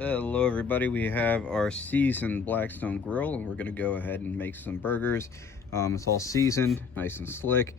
Hello everybody, we have our seasoned Blackstone grill and we're going to go ahead and make some burgers. It's all seasoned, nice and slick,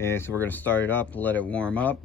and so we're going to start it up, let it warm up,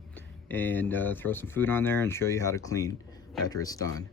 and throw some food on there and show you how to clean after it's done.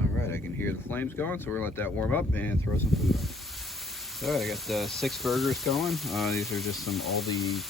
Alright, I can hear the flames going, so we're going to let that warm up and throw some food on. Alright, I got 6 burgers going. These are just some Aldi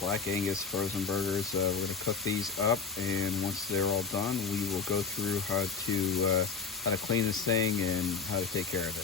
Black Angus frozen burgers. We're going to cook these up, and once they're all done, we will go through how to clean this thing and how to take care of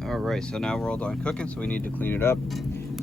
it. Alright, so now we're all done cooking, so we need to clean it up.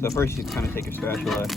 So first you just kind of take your spatula,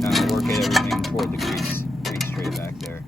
kind of work at everything toward the grease straight back there.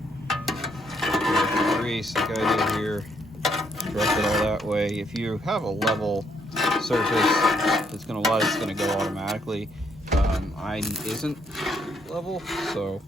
Grease, like I do here, direct it all that way. If you have a level surface, it's gonna go automatically. Mine isn't level, so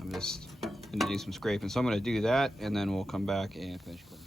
I'm just gonna do some scraping. So I'm gonna do that, and then we'll come back and finish cleaning.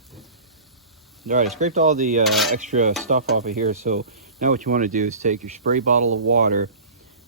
All right, I scraped all the extra stuff off of here. So now what you want to do is take your spray bottle of water,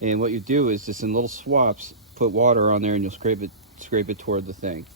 and what you do is just in little swaps, put water on there, and you'll scrape it toward the thing.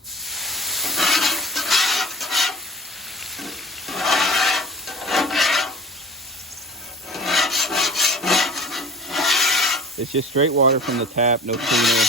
It's just straight water from the tap, no cleaner.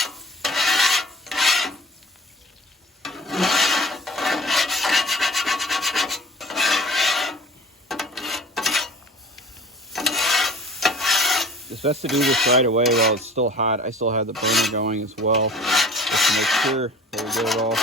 It's best to do this right away while it's still hot. I still have the burner going as well, just to make sure that we get it all.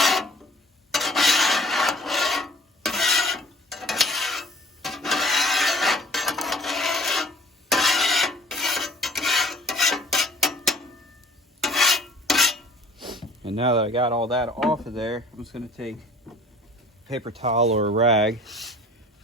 And now that I got all that off of there, I'm just going to take a paper towel or a rag,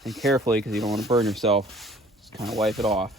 and carefully, because you don't want to burn yourself, just kind of wipe it off.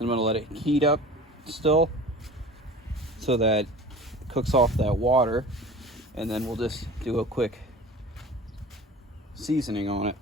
I'm going to let it heat up still so that it cooks off that water, and then we'll just do a quick seasoning on it,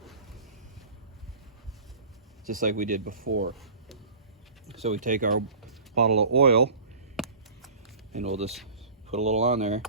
just like we did before. So we take our bottle of oil and we'll just put a little on there,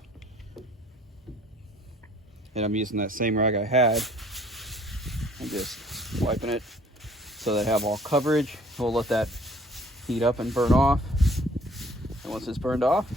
and I'm using that same rag I had. I'm just wiping it so that I have all coverage. We'll let that heat up and burn off, and once it's burned off,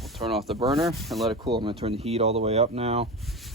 we'll turn off the burner and let it cool. I'm going to turn the heat all the way up now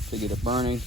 to get it burning.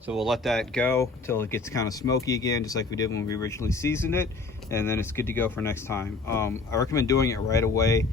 So we'll let that go until it gets kind of smoky again, just like we did when we originally seasoned it, and then it's good to go for next time. I recommend doing it right away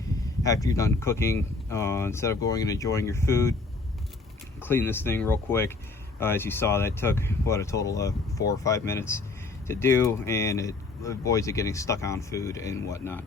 after you're done cooking, instead of going and enjoying your food. Clean this thing real quick. As you saw, that took a total of 4 or 5 minutes to do, and it avoids it getting stuck on food and whatnot.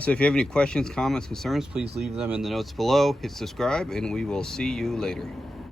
So if you have any questions, comments, concerns, please leave them in the notes below. Hit subscribe, and we will see you later.